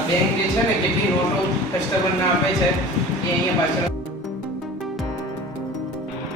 આ બેંક જે છે ને કેટલી નોટો કસ્ટમરને આપે છે એ અહીંયા પાછળ.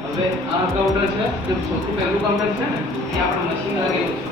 હવે આ કાઉન્ટર છે, જે સૌથી પહેલું કાઉન્ટર છે ને એ આપણું મશીન લાગેલું છે.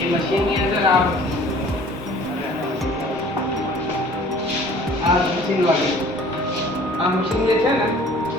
એ મશીનની અંદર આ મશીન લાગેલું. આ મશીન જે છે ને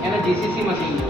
એને જીસીસી મશીન છે.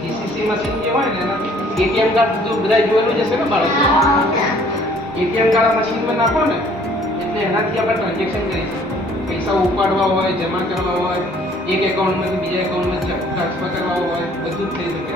જીસીસી મશીન જે હોય ને એના એટીએમ કાર્ડ બધા જોયેલું જશે ને બાળકો. એટીએમ કાર્ડ મશીનમાં નાખો ને એટલે એનાથી આપણે ટ્રાન્ઝેક્શન કરી શકીએ. પૈસા ઉપાડવા હોય, જમા કરવા હોય, એક એકાઉન્ટમાંથી બીજા એકાઉન્ટમાં ટ્રાન્સફર કરવા હોય, બધું જ થઈ શકે.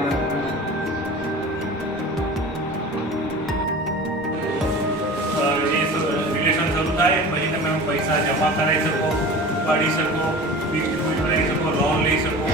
રિલેશન શરૂ થાય પછી તમે પૈસા જમા કરાવી શકો, ઉપાડી શકો, ડિસ્ટ્રીબ્યુટ કરી શકો, લોન લઈ શકો.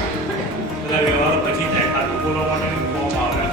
બધા વ્યવહારો પછી થાય. ખાતું ખોલવા માટેનું ફોર્મ આવે,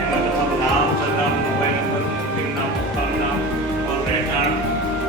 એમાં તમારું નામ, સરનામું, મોબાઈલ નંબર, બેંક નામ, પપ્પાનું નામ, તમારું રહેઠાણ,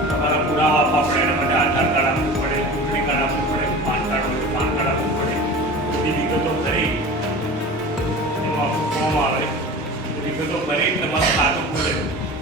તમારા પુરાવા આપવા પડે. એના માટે આધાર કાર્ડ આપવું પડે, ચૂંટણી કાર્ડ આપવું પડે, પાન કાર્ડ હોય તો પાન કાર્ડ આપવું પડે. બધી વિગતો ભરી એમાં આખું ફોર્મ આવે. વિગતો ભરી તમારું ખાતું ખોલે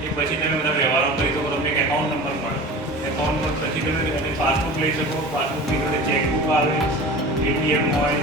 એ પછી તમે બધા વ્યવહારો કરી શકો. તમને એક એકાઉન્ટ નંબર મળે. એકાઉન્ટ પછી તમે એની પાસબુક લઈ શકો. પાસબુકની જોડે ચેકબુક આવે, એટીએમ હોય,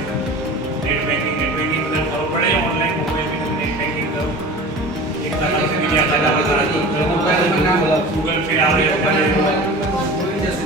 નેટ બેન્કિંગ બધા ખબર પડે. ઓનલાઈન મોબાઈલથી તમે નેટ બેન્કિંગ કરો. એક ખાતાથી બીજા ખાતામાં ગૂગલ પે આવે.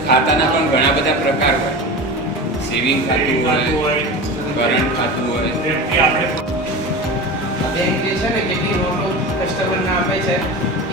ખાતાના પણ ઘણા બધા પ્રકાર હોય. સેવિંગ ખાતું હોય, કરંટ ખાતું હોય. આપણે બેંક જે છે ને કેટલી નોટો કસ્ટમરને આપે છે એ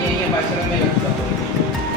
અહીંયા પાછળ અમે લખતા હોય.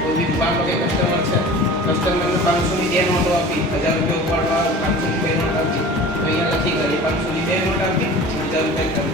કોઈ બી માનો કે કસ્ટમર છે, કસ્ટમરને 500ની 2 નોટો આપી, 1000 રૂપિયા ઉપાડવા 500ની 2 નોટ આપી, તો અહીંયા લખી કરી 500ની 2 નોટ આપી, 1000 રૂપિયા કરી.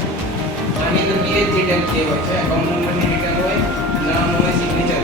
આની અંદર બે જ ડિટેલ જે હોય છે, એકાઉન્ટ નંબરની ડિટેલ હોય, નામ હોય, સિગ્નેચર.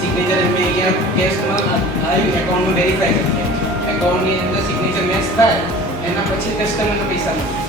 સિગ્નેચર અમે અહીંયા કેશમાં આવી એકાઉન્ટમાં વેરીફાઈ કરીએ. એકાઉન્ટની અંદર સિગ્નેચર મેચ થાય એના પછી કસ્ટમરને પૈસા મળે.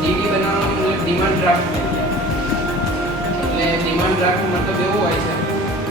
ડીડી બનાવવાનું ડિમાન્ડ ડ્રાફ્ટ થઈ જાય. એટલે ડિમાન્ડ ડ્રાફ્ટ મતલબ એવો હોય છે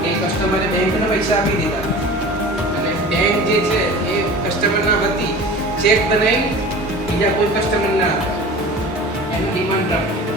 કે કસ્ટમરે બેંકને પૈસા આપી દીધા અને બેંક જે છે એ કસ્ટમરના વતી ચેક બનાવી બીજા કોઈ કસ્ટમરને આપે એનું ડિમાન્ડ ડ્રાફ્ટ.